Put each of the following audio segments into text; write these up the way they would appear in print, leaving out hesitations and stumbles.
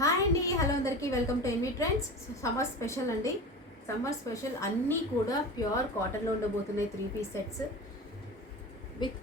Hi అండి, hello అందరికీ welcome to N V trends. Summer special అండి. సమ్మర్ స్పెషల్ అన్నీ కూడా ప్యూర్ కాటన్లో ఉండబోతున్నాయి. 3 పీస్ సెట్స్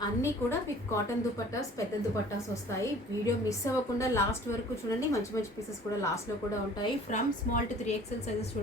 అన్నీ కూడా విత్ కాటన్ దుపట్టాస్, పెద్ద దుపట్టాస్ వస్తాయి. వీడియో మిస్ అవ్వకుండా లాస్ట్ వరకు చూడండి. మంచి మంచి పీసెస్ కూడా లాస్ట్లో కూడా ఉంటాయి. From small to 3XL sizes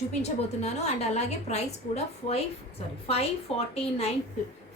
చూపించబోతున్నాను. అండ్ అలాగే ప్రైస్ కూడా 549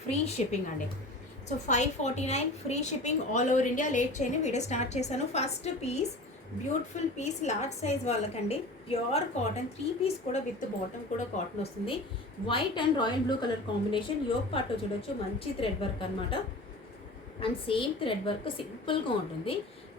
ఫ్రీ షిప్పింగ్ అండి. So 549 free shipping all over India. Late చేయని వీడియో స్టార్ట్ చేశాను. First piece beautiful piece, large size వాళ్ళకండి. ప్యూర్ కాటన్ 3 పీస్ కూడా విత్ బాటమ్ కూడా కాటన్ వస్తుంది. White and royal blue colour combination. Yoke part చూడొచ్చు, మంచి thread work అనమాట. And same thread work సింపుల్గా ఉంటుంది.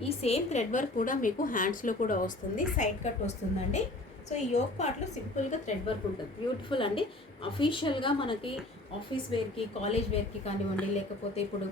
ఈ సేమ్ థ్రెడ్ వర్క్ కూడా మీకు హ్యాండ్స్లో కూడా వస్తుంది. సైడ్ కట్ వస్తుందండి. సో ఈ యోక్ పార్ట్లో సింపుల్గా థ్రెడ్ వర్క్ ఉంటుంది. బ్యూటిఫుల్ అండి. అఫీషియల్గా మనకి ఆఫీస్ వేర్కి, కాలేజ్ వేర్కి కానివ్వండి, లేకపోతే ఇప్పుడు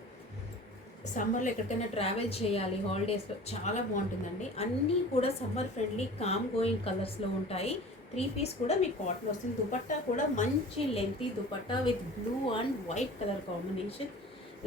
సమ్మర్లో ఎక్కడికైనా ట్రావెల్ చేయాలి, హాలిడేస్లో చాలా బాగుంటుందండి. అన్నీ కూడా సమ్మర్ ఫ్రెండ్లీ కామ్ గోయింగ్ కలర్స్లో ఉంటాయి. 3 పీస్ కూడా మీకు కాటన్ వస్తుంది. దుపట్టా కూడా మంచి lengthy dupatta with blue and white colour combination.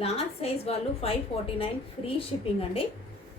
Large size వాళ్ళు 549 ఫ్రీ షిప్పింగ్ అండి.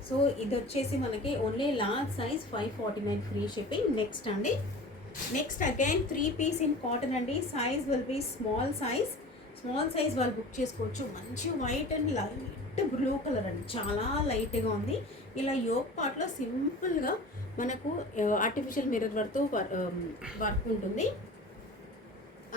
సో ఇది వచ్చేసి మనకి only large size 549 free shipping. Next అండి, next again 3 piece in cotton అండి. Size will be small size వాళ్ళు బుక్ చేసుకోవచ్చు. మంచి white and light blue colour అండి, చాలా లైట్గా ఉంది. ఇలా యోక్ పార్ట్లో సింపుల్గా మనకు ఆర్టిఫిషియల్ మిర్రర్ వర్క్ ఉంటుంది.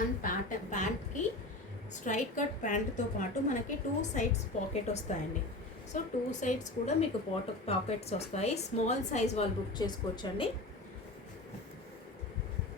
అండ్ ప్యాంట్కి స్ట్రైట్ కట్ ప్యాంట్తో పాటు మనకి 2 సైడ్స్ పాకెట్ వస్తాయండి. సో 2 సైడ్స్ కూడా మీకు పాకెట్స్ వస్తాయి. స్మాల్ సైజ్ వాళ్ళు బుక్ చేసుకోవచ్చండి.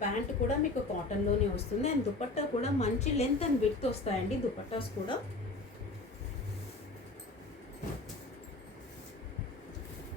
ప్యాంట్ కూడా మీకు కాటన్లోనే వస్తుంది. అండ్ దుపట్టా కూడా మంచి లెంత్ అండ్ విడ్త్ వస్తాయండి దుపట్టాస్ కూడా.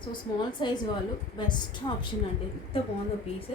సో స్మాల్ సైజ్ వాళ్ళు బెస్ట్ ఆప్షన్ అండి. ఎంత బాగుందో పీస్.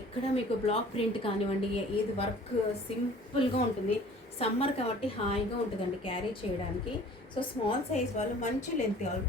ఎక్కడ మీకు బ్లాక్ ప్రింట్ కానివ్వండి, ఏది వర్క్ సింపుల్గా ఉంటుంది. సమ్మర్ కాబట్టి హాయిగా ఉంటుందండి క్యారీ చేయడానికి. సో స్మాల్ సైజ్ వాళ్ళు మంచి లెంత్ కావాలి.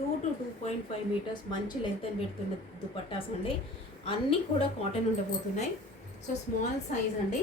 2 to 2.5 మీటర్స్ మంచి లెంత్ అని పెడుతున్న దుపట్టాస్ అండి. అన్నీ కూడా కాటన్ ఉండబోతున్నాయి. సో స్మాల్ సైజ్ అండి.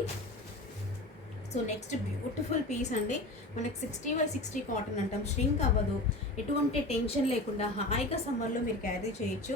సో నెక్స్ట్ బ్యూటిఫుల్ పీస్ అండి. మనకి 60x60 కాటన్ అంటాం, ష్రింక్ అవ్వదు. ఎటువంటి టెన్షన్ లేకుండా హాయిగా సమ్మర్లో మీరు క్యారీ చేయొచ్చు.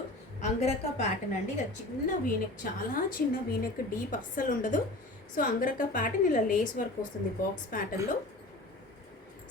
అంగరక్క ప్యాటర్న్ అండి. ఇలా చిన్న వీనెక్, చాలా చిన్న వీనెక్, డీప్ అస్సలు ఉండదు. సో అంగరక్క ప్యాటర్న్ ఇలా లేస్ వర్క్ వస్తుంది బాక్స్ ప్యాటర్న్లో.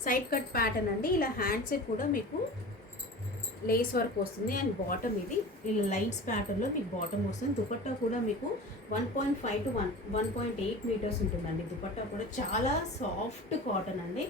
సైడ్ కట్ ప్యాటర్న్ అండి. ఇలా హ్యాండ్స్ కూడా మీకు లేస్ వర్క్ వస్తుంది. అండ్ బాటమ్ ఇది ఇలా లైన్స్ ప్యాటర్న్లో మీకు బాటమ్ వస్తుంది. దుపట్టా కూడా మీకు 1.5 to 1.8 మీటర్స్ ఉంటుందండి. దుపట్టా కూడా చాలా సాఫ్ట్ కాటన్ అండి.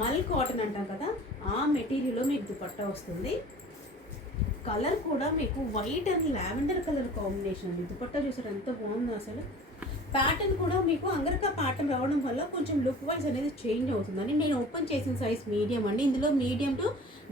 మల్ కాటన్ అంటాం కదా, ఆ మెటీరియల్లో మీకు దుపట్టా వస్తుంది. కలర్ కూడా మీకు white and lavender colour combination అండి. దుపట్టా చూసారు ఎంత బాగుందో అసలు. ప్యాటర్న్ కూడా మీకు అంగరక ప్యాటర్న్ రావడం వల్ల కొంచెం లుక్ వైజ్ అనేది చేంజ్ అవుతుందని. నేను ఓపెన్ చేసిన సైజ్ మీడియం అండి. ఇందులో మీడియం టు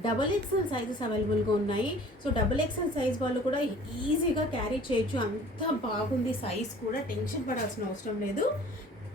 XXL సైజెస్ అవైలబుల్గా ఉన్నాయి. సో XXL సైజ్ వాళ్ళు కూడా ఈజీగా క్యారీ చేయొచ్చు. అంత బాగుంది సైజ్ కూడా, టెన్షన్ పడాల్సిన అవసరం లేదు.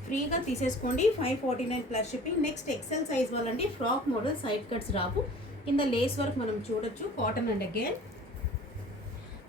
ఫ్రీగా తీసేసుకోండి. 549 plus shipping. Next XL size వాళ్ళండి. ఫ్రాక్ మోడల్, సైడ్ కట్స్ రావు, కింద లేస్ వర్క్ మనం చూడొచ్చు. కాటన్ అండ్ అగైన్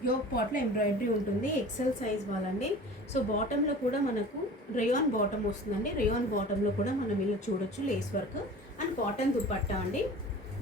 యోక్ పార్ట్లో ఎంబ్రాయిడరీ ఉంటుంది. XL సైజ్ వాళ్ళండి. సో బాటంలో కూడా మనకు రేయాన్ బాటమ్ వస్తుందండి. రేయాన్ బాటంలో కూడా మనం ఇలా చూడొచ్చు lace work. And cotton dupatta అండి.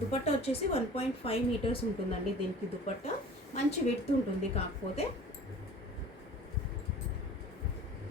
దుపట్టా వచ్చేసి 1.5 మీటర్స్ ఉంటుందండి. దీనికి దుపట్టా మంచి విడ్త్ ఉంటుంది. కాకపోతే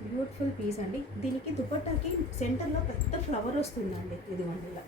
బ్యూటిఫుల్ పీస్ అండి. దీనికి దుపట్టాకి సెంటర్లో పెద్ద ఫ్లవర్ వస్తుందండి. ఇది ఇలా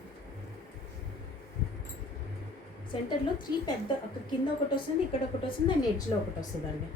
సెంటర్లో 3 పెద్ద, అక్కడ కింద ఒకటి వస్తుంది, ఇక్కడ ఒకటి వస్తుంది, అండ్ ఎడ్జ్లో ఒకటి వస్తుందండి.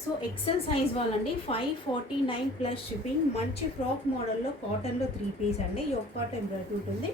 సో XL సైజ్ వాళ్ళండి. 549 ప్లస్ షిప్పింగ్. మంచి ఫ్రాక్ మోడల్లో కాటన్లో 3 పీస్ అండి. యోక్ పార్ట్ ఎంబ్రాయిడరీ ఉంటుంది.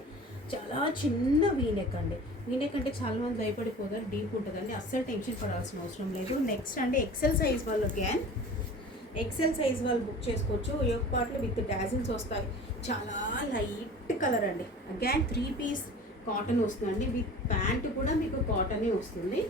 చాలా చిన్న వీనెక్ అండి. వీనెక్ అంటే చాలామంది భయపడిపోతారు, డీప్ ఉంటుందండి. అస్సలు టెన్షన్ పడాల్సిన అవసరం లేదు. నెక్స్ట్ అండి XL సైజ్ వాళ్ళు అగైన్ XL సైజ్ వాళ్ళు బుక్ చేసుకోవచ్చు. యోక్ పార్ట్లో విత్ డాజిల్స్ వస్తాయి. చాలా లైట్ కలర్ అండి. అగైన్ 3 పీస్ కాటన్ వస్తుందండి. విత్ ప్యాంట్ కూడా మీకు కాటనే వస్తుంది.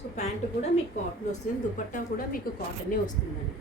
సో ప్యాంట్ కూడా మీకు కాటన్ వస్తుంది. దుపట్టా కూడా మీకు కాటనే వస్తుందండి.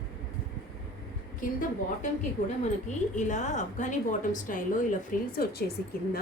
కింద బాటమ్కి కూడా మనకి ఇలా అఫ్ఘానీ బాటమ్ స్టైల్లో ఇలా ఫ్రిల్స్ వచ్చేసి కింద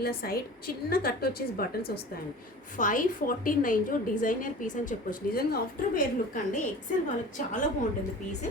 ఇలా సైడ్ చిన్న కట్ వచ్చేసి బటన్స్ వస్తాయండి. 549 డిజైనర్ పీస్ అని చెప్పొచ్చు. నిజంగా ఆఫ్టర్ వేర్ లుక్ అండి. XL వాళ్ళకి చాలా బాగుంటుంది piece.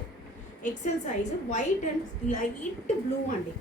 XL size white and light blue అండి.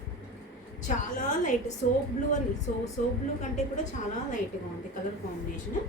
చాలా లైట్ సోప్ బ్లూ అని సోప్ బ్లూ కంటే కూడా చాలా లైట్గా ఉంది కలర్ కాంబినేషన్.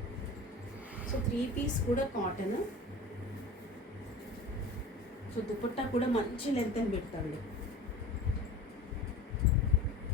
సో 3 పీస్ కూడా కాటన్. సో దుపట్టా కూడా మంచి లెంత్ అని పెడతాండి.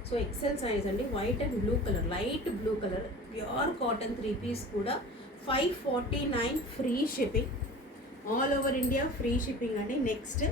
సో ఎక్సెల్ సైజ్ అండి, white and blue colour, light blue colour, pure cotton 3 piece కూడా 549 free shipping, all over India free shipping అండి. నెక్స్ట్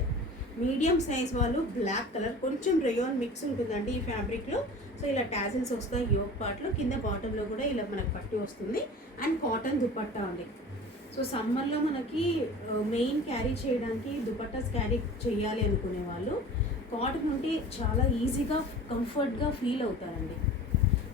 మీడియం సైజ్ వాళ్ళు బ్లాక్ కలర్, కొంచెం రేయాన్ మిక్స్ ఉంటుందండి ఈ ఫ్యాబ్రిక్లో. సో ఇలా టాజిల్స్ వస్తాయి యోక్ పార్ట్లో, కింద బాటంలో కూడా ఇలా మనకు పట్టి వస్తుంది. అండ్ కాటన్ దుపట్టా అండి. సో సమ్మర్లో మనకి మెయిన్ క్యారీ చేయడానికి దుపట్టాస్ క్యారీ చేయాలి అనుకునే వాళ్ళు కాటన్ ఉంటే చాలా ఈజీగా కంఫర్ట్గా ఫీల్ అవుతారండి.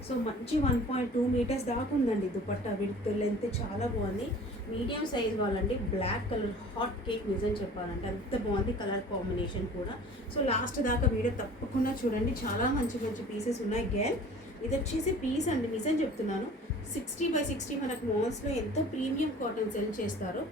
సో మంచి 1.2 మీటర్స్ దాకా ఉందండి దుపట్టా విడ్త్ లెంత్, చాలా బాగుంది. మీడియం సైజ్ వాళ్ళండి, బ్లాక్ కలర్ హాట్ కేక్, నిజం చెప్పాలంటే అంత బాగుంది కలర్ కాంబినేషన్ కూడా. సో లాస్ట్ దాకా వీడియో తప్పకుండా చూడండి, చాలా మంచి మంచి పీసెస్ ఉన్నాయి. గేర్ ఇది వచ్చేసి పీస్ అండి, నిజం చెప్తున్నాను, 60x60 మనకు మాల్స్లో ఎంత ప్రీమియం కాటన్ సెల్ చేస్తారో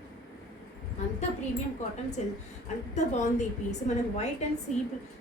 అంత ప్రీమియం కాటన్ సెల్, అంత బాగుంది ఈ పీస్. మనకు వైట్ అండ్ సీ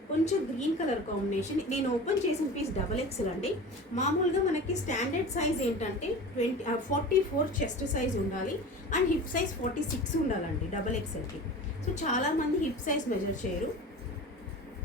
కొంచెం గ్రీన్ కలర్ కాంబినేషన్. నేను ఓపెన్ చేసిన పీస్ XXL అండి. మామూలుగా మనకి స్టాండర్డ్ సైజ్ ఏంటంటే 44 చెస్ట్ సైజ్ ఉండాలి అండ్ హిప్ సైజ్ 46 ఉండాలండి XXLకి. సో చాలామంది హిప్ సైజ్ మెజర్ చేయరు.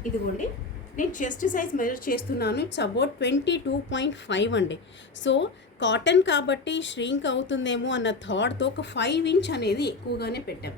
ఇదిగోండి నేను చెస్ట్ సైజ్ మెజర్ చేస్తున్నాను, ఇట్స్ అబౌట్ 22.5 అండి. సో కాటన్ కాబట్టి ష్రింక్ అవుతుందేమో అన్న థాట్తో ఒక 5 ఇంచ్ అనేది ఎక్కువగానే పెట్టాం.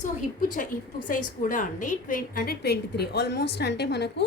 సో హిప్ సైజ్ కూడా అండి 23, ఆల్మోస్ట్ అంటే మనకు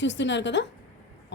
చూస్తున్నారు కదా,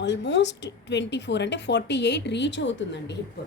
ఆల్మోస్ట్ 24 అంటే 48 రీచ్ అవుతుందండి హిప్.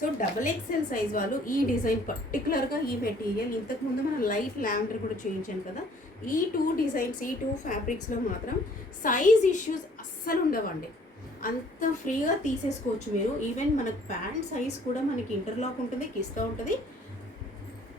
సో XXL సైజ్ వాళ్ళు ఈ డిజైన్ పర్టికులర్గా ఈ మెటీరియల్, ఇంతకుముందు మనం లైట్ ల్యావెండర్ కూడా చేయించాం కదా, ఈ 2 డిజైన్స్ ఈ 2 ఫ్యాబ్రిక్స్లో మాత్రం సైజ్ ఇష్యూస్ అస్సలు ఉండవండి. అంత ఫ్రీగా తీసేసుకోవచ్చు మీరు. ఈవెన్ మనకు ప్యాంట్ సైజ్ కూడా మనకి ఇంటర్లాక్ ఉంటుంది, కిస్తా ఉంటుంది.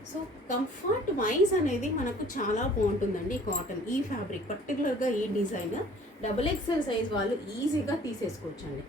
సో కంఫర్ట్ వైజ్ అనేది మనకు చాలా బాగుంటుందండి కాటన్, ఈ ఫ్యాబ్రిక్ పర్టికులర్గా ఈ డిజైన్ XXL సైజ్ వాళ్ళు ఈజీగా తీసేసుకోవచ్చండి.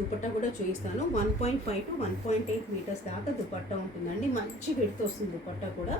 దుపట్టా కూడా చూపిస్తాను, 1.5 to 1.8 మీటర్స్ దాకా దుపట్టా ఉంటుందండి. మంచి విడ్త్ వస్తుంది దుపట్టా కూడా.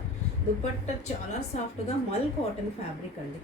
దుపట్టా చాలా సాఫ్ట్గా మల్ కాటన్ ఫ్యాబ్రిక్ అండి,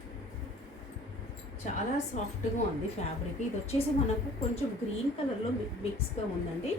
చాలా సాఫ్ట్గా ఉంది ఫ్యాబ్రిక్. ఇది వచ్చేసి మనకు కొంచెం గ్రీన్ కలర్లో మిక్స్గా ఉందండి.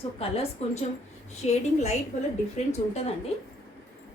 సో కలర్స్ కొంచెం షేడింగ్ లైట్ వల్ల డిఫరెన్స్ ఉంటుందండి.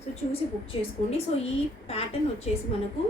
సో చూసి బుక్ చేసుకోండి. సో ఈ ప్యాటర్న్ వచ్చేసి మనకు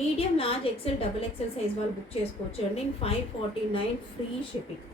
medium, large, X L, XXL size వాళ్ళు బుక్ చేసుకోవచ్చు అండి. 549 ఫ్రీ షిప్పింగ్.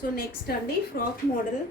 సో నెక్స్ట్ అండి ఫ్రాక్ మోడల్,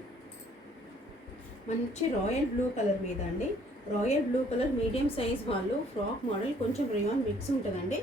మంచి రాయల్ బ్లూ కలర్ మీద అండి, royal blue colour medium size వాళ్ళు ఫ్రాక్ మోడల్, కొంచెం రేయాన్ మిక్స్ ఉంటుందండి.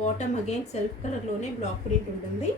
బాటమ్ అగైన్ సెల్ఫ్ కలర్లోనే బ్లాక్ ప్రింట్ ఉంటుంది.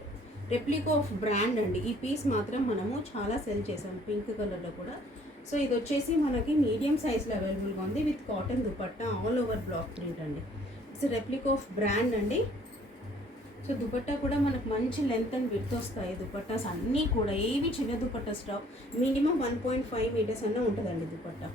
రెప్లికా ఆఫ్ బ్రాండ్ అండి. ఈ పీస్ మాత్రం మనము చాలా సెల్ చేసాం పింక్ కలర్లో కూడా. సో ఇది వచ్చేసి మనకి మీడియం సైజ్లో అవైలబుల్గా ఉంది with cotton dupatta, all over block print అండి. ఇట్స్ రెప్లికా ఆఫ్ బ్రాండ్ అండి. సో దుపట్టా కూడా మనకు మంచి లెంత్ అండ్ విడ్త్ వస్తాయి దుపట్టాస్ అన్నీ కూడా. ఏవి చిన్న దుపట్టా స్టాక్ మినిమం 1.5 మీటర్స్ అన్న ఉంటుందండి దుపట్టా.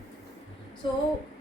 సో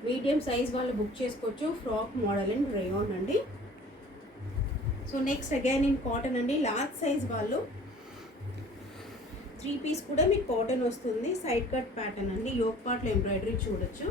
మీడియం సైజ్ వాళ్ళు బుక్ చేసుకోవచ్చు. ఫ్రాక్ మోడల్ అండ్ రేయాన్ అండి. So next again in cotton అండి. లార్జ్ సైజ్ వాళ్ళు 3 పీస్ కూడా మీకు కాటన్ వస్తుంది. సైడ్ కట్ ప్యాటర్న్ అండి, యోక్ పార్ట్లో ఎంబ్రాయిడరీ చూడొచ్చు.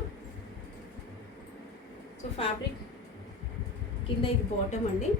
సో ఫ్యాబ్రిక్ కింద ఇది బాటమ్ అండి,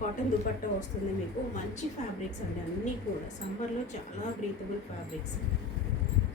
కాటన్ దుపట్టా వస్తుంది మీకు. మంచి ఫ్యాబ్రిక్స్ అండి అన్నీ కూడా, సమ్మర్లో చాలా బ్రీతబుల్ ఫ్యాబ్రిక్స్.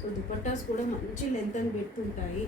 సో దుపట్టాస్ కూడా మంచి లెంత్ అని పెడుతుంటాయి.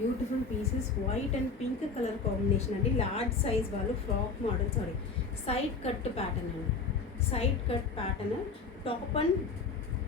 Beautiful pieces, white and pink colour combination అండి. లార్జ్ సైజ్ వాళ్ళు frock model, side cut pattern అండి, side cut pattern. Top and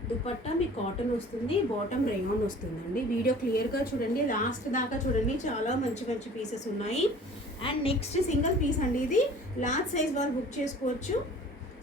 dupatta మీకు కాటన్ వస్తుంది, బాటమ్ రేయాన్ వస్తుందండి. వీడియో క్లియర్గా చూడండి, లాస్ట్ దాకా చూడండి, చాలా మంచి మంచి పీసెస్ ఉన్నాయి. అండ్ నెక్స్ట్ సింగిల్ పీస్ అండి, ఇది లార్జ్ సైజ్ వాళ్ళు బుక్ చేసుకోవచ్చు.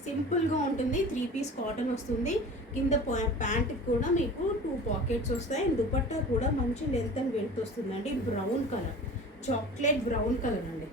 సింపుల్గా ఉంటుంది, 3 పీస్ కాటన్ వస్తుంది. కింద ప్యాంట్ కూడా మీకు 2 పాకెట్స్ వస్తాయి. అండ్ దుపట్టా కూడా మంచి లెంత్ అండ్ వెల్త్ వస్తుందండి. Brown colour, chocolate brown colour అండి.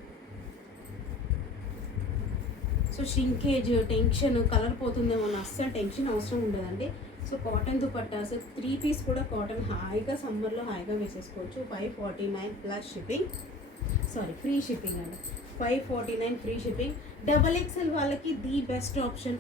సో షింకేజ్ టెన్షన్ కలర్ పోతుందేమో అస్సలు టెన్షన్ అవసరం ఉండదండి. సో కాటన్ దుపట్టాస్ 3 పీస్ కూడా కాటన్, హాయిగా సమ్మర్లో హాయిగా వేసేసుకోవచ్చు. 549 ప్లస్ షిప్పింగ్, ఫ్రీ షిప్పింగ్ అండి. 549 ఫ్రీ షిప్పింగ్. XXL వాళ్ళకి ది బెస్ట్ ఆప్షన్.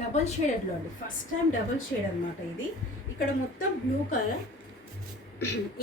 డబల్ షేడెడ్లో అండి, ఫస్ట్ టైం డబల్ షేడ్ అనమాట ఇది. ఇక్కడ మొత్తం blue colour,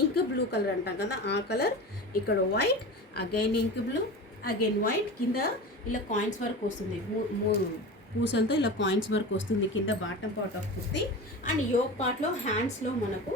ink blue colour అంటాం కదా ఆ కలర్, ఇక్కడ white, again ink blue, again white, కింద ఇలా కాయిన్స్ వర్క్ వస్తుంది, మూడు పూసలతో ఇలా కాయిన్స్ వర్క్ వస్తుంది కింద bottom part of kurti. And yoke పార్ట్లో హ్యాండ్స్లో మనకు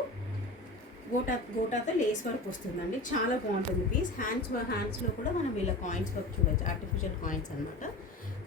గోటాతో లేస్ వర్క్ వస్తుందండి, చాలా బాగుంటుంది పీస్. హ్యాండ్స్లో కూడా మనం ఇలా కాయిన్స్ వర్క్ చూడవచ్చు, ఆర్టిఫిషియల్ కాయిన్స్ అనమాట.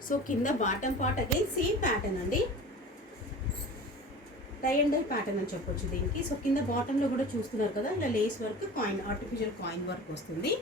సో కింద bottom part again same pattern అండి, టై అండ్ డై ప్యాటర్న్ అని చెప్పొచ్చు దీనికి. సో కింద బాటంలో కూడా చూస్తున్నారు కదా ఇలా lace work, coin, artificial coin work వస్తుంది.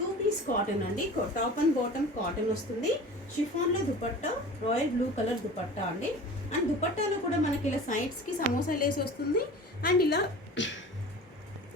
2 పీస్ కాటన్ అండి, టాప్ అండ్ బాటమ్ కాటన్ వస్తుంది. షిఫాన్లో dupatta, royal blue colour dupatta అండి. అండ్ దుపట్టాలో కూడా మనకి ఇలా సైడ్స్కి సమోసా లేస్ వస్తుంది, అండ్ ఇలా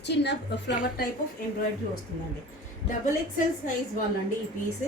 చిన్న ఫ్లవర్ టైప్ ఆఫ్ ఎంబ్రాయిడరీ వస్తుందండి. XXL సైజ్ వాళ్ళండి ఈ పీస్,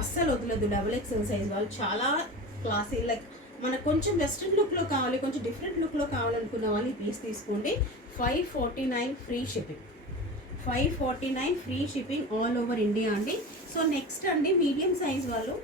అస్సలు వదలదు. XXL సైజ్ వాళ్ళు చాలా క్లాసీ, లైక్ మనకు కొంచెం వెస్ట్రన్ లుక్లో కావాలి, కొంచెం డిఫరెంట్ లుక్లో కావాలనుకున్న వాళ్ళు ఈ పీస్ తీసుకోండి. 549 free shipping, 549 free shipping all over India అండి. సో నెక్స్ట్ అండి మీడియం సైజ్ వాళ్ళు,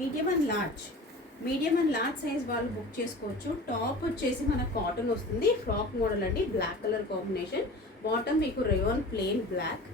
మీడియం అండ్ లార్జ్ సైజ్ వాళ్ళు బుక్ చేసుకోవచ్చు. టాప్ వచ్చేసి మనకు కాటన్ వస్తుంది, ఫ్రాక్ మోడల్ అండి, బ్లాక్ కలర్ కాంబినేషన్. బాటమ్ మీకు rayon plain black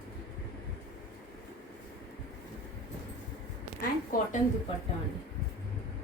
and cotton dupatta అండి,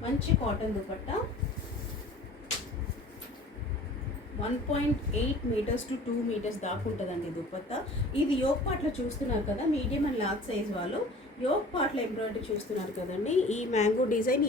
మంచి cotton dupatta. 1.8 metres to 2 metres దాకా ఉంటుందండి దుపట్టా. ఇది యోక్ పార్ట్లో చూస్తున్నారు కదా, మీడియం అండ్ లార్జ్ సైజ్ వాళ్ళు యోక్ పార్ట్లో ఎంబ్రాయిడరీ చూస్తున్నారు కదండి. ఈ మ్యాంగో డిజైన్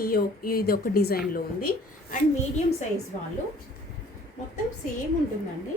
ఇది ఒక డిజైన్లో ఉంది. అండ్ మీడియం సైజ్ వాళ్ళు మొత్తం సేమ్ ఉంటుందండి.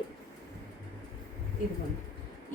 ఇదిగోండి,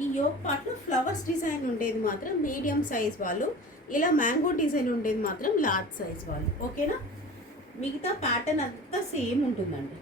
ఈ యోక్ పార్ట్లో ఫ్లవర్స్ డిజైన్ ఉండేది మాత్రం మీడియం సైజ్ వాళ్ళు, ఇలా మ్యాంగో డిజైన్ ఉండేది మాత్రం లార్జ్ సైజ్ వాళ్ళు. ఓకేనా, మిగతా ప్యాటర్న్ అంతా సేమ్ ఉంటుందండి,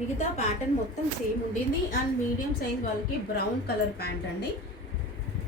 మిగతా ప్యాటర్న్ మొత్తం సేమ్ ఉండింది. అండ్ మీడియం సైజ్ వాళ్ళకి బ్రౌన్ కలర్ ప్యాంట్ అండి.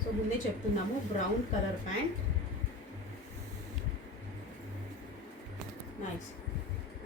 సో ముందే చెప్తున్నాము, బ్రౌన్ కలర్ ప్యాంట్, నైస్.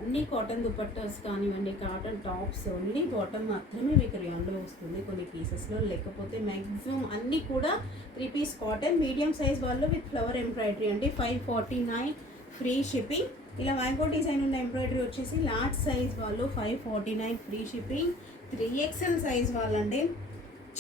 అన్ని కాటన్ దుపట్టాస్ కానివ్వండి, కాటన్ టాప్స్, ఓన్లీ బాటమ్ మాత్రమే మీకు రేయాన్లో వస్తుంది కొన్ని పీసెస్లో, లేకపోతే మ్యాక్సిమం అన్నీ కూడా 3 పీస్ కాటన్. మీడియం సైజ్ వాళ్ళు విత్ ఫ్లవర్ ఎంబ్రాయిడరీ అండి, 549 ఫ్రీ షిప్పింగ్. ఇలా మ్యాంగో డిజైన్ ఉన్న ఎంబ్రాయిడరీ వచ్చేసి లార్జ్ సైజ్ వాళ్ళు 549 ఫ్రీ షిప్పింగ్. 3XL సైజ్ వాళ్ళండి,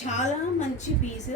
చాలా మంచి piece,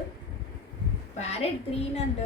parrot green and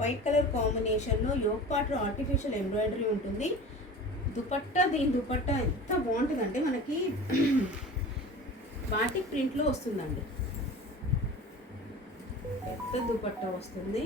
white colour కాంబినేషన్లో యోక్ పార్ట్ ఆర్టిఫిషియల్ ఎంబ్రాయిడరీ ఉంటుంది. దుపట్టా, దీని దుపట్టా ఎంత బాగుంటుందంటే మనకి బాటిక్ ప్రింట్లో వస్తుందండి, పెద్ద దుపట్టా వస్తుంది.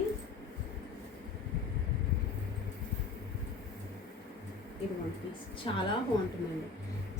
ఇది 1 పీస్, చాలా బాగుంటుందండి,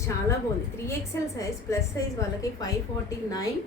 చాలా బాగుంది. 3XL సైజ్ ప్లస్ సైజ్ వాళ్ళకి 549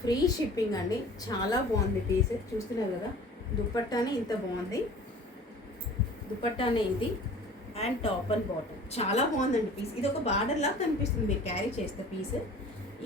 ఫ్రీ షిప్పింగ్ అండి, చాలా బాగుంది పీస్. చూస్తున్నారు కదా, దుపట్టానే ఇంత బాగుంది, దుపట్టానే ఇది. అండ్ టాప్ అండ్ బాటమ్ చాలా బాగుందండి పీస్. ఇది ఒక బార్డర్ లాగా కనిపిస్తుంది మీరు క్యారీ చేస్తే పీస్.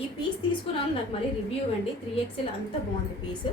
ఈ పీస్ తీసుకురావాలి నాకు మళ్ళీ రివ్యూ ఇవ్వండి. 3XL అంత బాగుంది పీస్.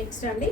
నెక్స్ట్ అండి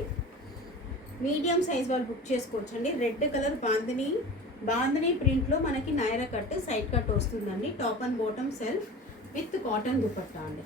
మీడియం సైజ్ వాళ్ళు బుక్ చేసుకోవచ్చు అండి. రెడ్ కలర్ బాందిని ప్రింట్లో మనకి నైరా కట్, సైడ్ కట్ వస్తుందండి. Top and bottom self with cotton dupatta అండి,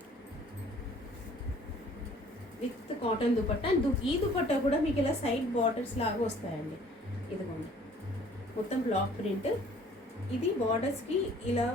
విత్ కాటన్ దుపట్టా. ఈ దుపట్టా కూడా మీకు ఇలా సైడ్ బార్డర్స్ లాగా వస్తాయండి. ఇదిగోండి, మొత్తం బ్లాక్ ప్రింట్. ఇది బార్డర్స్కి ఇలా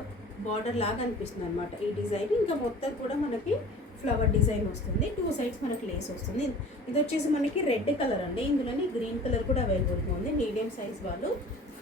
బార్డర్ లాగా అనిపిస్తుంది అనమాట ఈ డిజైన్. ఇంకా మొత్తం కూడా మనకి ఫ్లవర్ డిజైన్ వస్తుంది, 2 సైడ్స్ మనకి లేస్ వస్తుంది. ఇది వచ్చేసి మనకి రెడ్ కలర్ అండి, ఇందులోని గ్రీన్ కలర్ కూడా అవైలబుల్గా ఉంది. మీడియం సైజ్ వాళ్ళు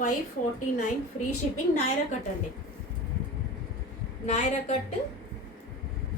549 ఫ్రీ షిప్పింగ్. నైరా కట్ అండి, Naira cut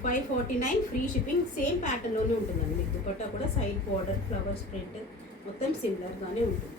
549 free shipping. Same ప్యాటర్న్లోనే ఉంటుందండి మీకు దుపట్టా కూడా, సైడ్ బార్డర్ ఫ్లవర్స్ ప్రింట్ మొత్తం సిమిలర్గానే ఉంటుంది.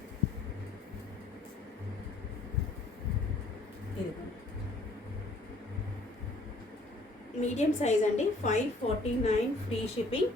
మీడియం సైజ్ అండి, 549 free shipping.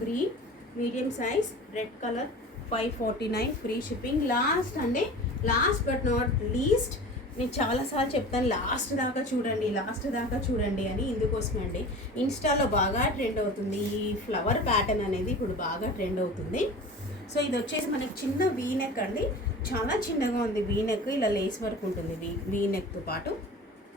Green medium size, red colour 549 free shipping. Last అండి, లాస్ట్ బట్ నాట్ లీస్ట్, నేను చాలాసార్లు చెప్తాను లాస్ట్ దాకా చూడండి అని. ఇందుకోసమే అండి, ఇన్స్టాలో బాగా ట్రెండ్ అవుతుంది ఈ ఫ్లవర్ ప్యాటర్న్ అనేది, ఇప్పుడు బాగా ట్రెండ్ అవుతుంది. సో ఇది వచ్చేసి మనకి చిన్న వీ నెక్ అండి, చాలా చిన్నగా ఉంది వీ నెక్, ఇలా లేస్ వర్క్ ఉంటుంది వీ నెక్తో పాటు.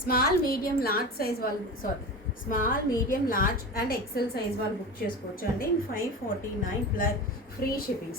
స్మాల్ మీడియం లార్జ్ సైజ్ వాళ్ళు, small medium large and XL size వాళ్ళు బుక్ చేసుకోవచ్చు అండి. 549 plus free shipping.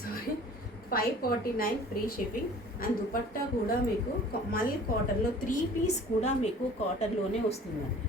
549 free shipping. And dupatta కూడా మీకు మళ్ళీ కాటన్లో 3 పీస్ కూడా మీకు కాటన్లోనే వస్తుందండి.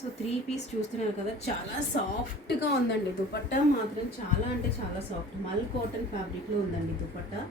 సో 3 పీస్ చూస్తున్నారు కదా, చాలా సాఫ్ట్గా ఉందండి దుపట్టా మాత్రం, చాలా అంటే చాలా సాఫ్ట్ మల్ కాటన్ ఫ్యాబ్రిక్లో ఉందండి దుపట్టా.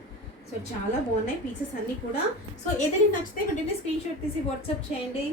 సో చాలా బాగున్నాయి పీసెస్ అన్నీ కూడా. సో ఏదైనా నచ్చితే వెంటనే స్క్రీన్ షాట్ తీసి వాట్సాప్ చేయండి.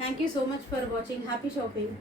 Thank you so much for watching. Happy shopping.